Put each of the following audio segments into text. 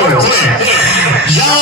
या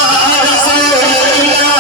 रसूल अल्लाह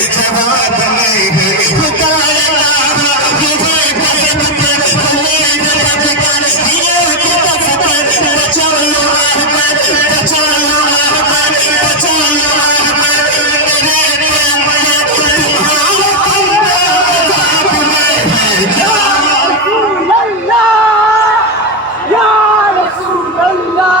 या रसूल अल्लाह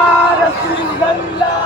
या रसूल अल्लाह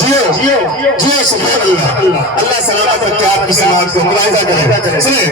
जियो सुभान अल्लाह अल्लाह सलामत रखे आपकी समाज को मुलाहिजा करें सुने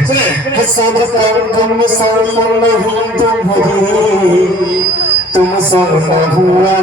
तुमसे न हुआ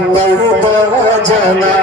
तो जाना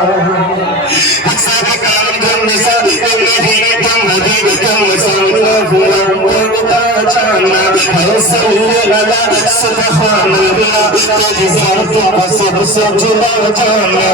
सबसे जुदा जाना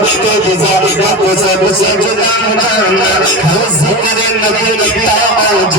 सबसे जुदा जाना जिक्र नबी ताज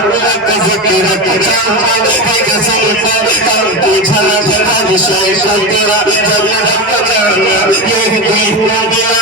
फलक जिक्र कसम की झलक शेख तेरा जब जाना ये मिला मिला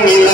मिला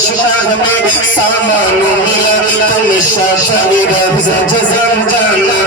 शाह में सामान मिला तुम शाह जजम जाना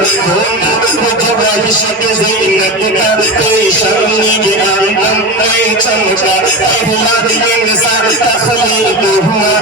शक जीनत का कोई शर्मी के आंगन में चमका पहला इंसान तखलीक हुआ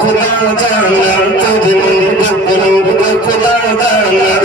खुदा जाना खुदा जाना खुदा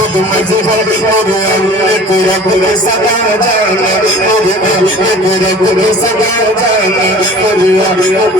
खुद मजहर रब सदा जाना रब सदा जाना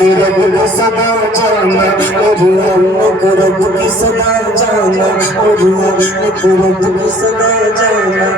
रब सदा जाना रब की सदा जाना रब की सदा जाना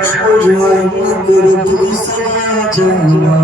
रब की सदा जाना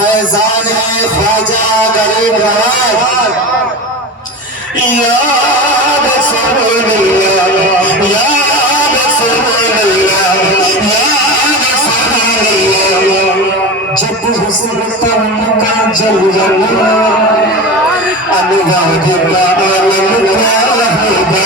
फैजान ख्वाजा गरीब नवाज या रसूलल्लाह या रसूलल्लाह या रसूलल्लाह जब हुस्न का जलवा अनुराग का आलम होगा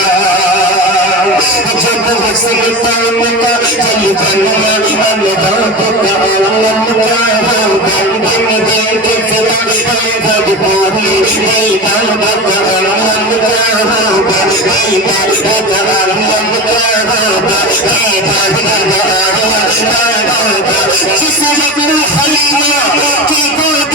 जब हुस्न का जलवा अनुराग का आलम होगा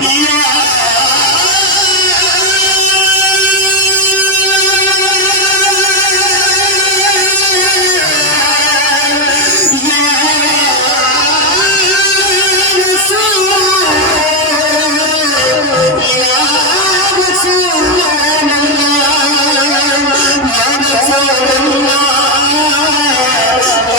Yeah.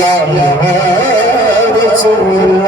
या रसूल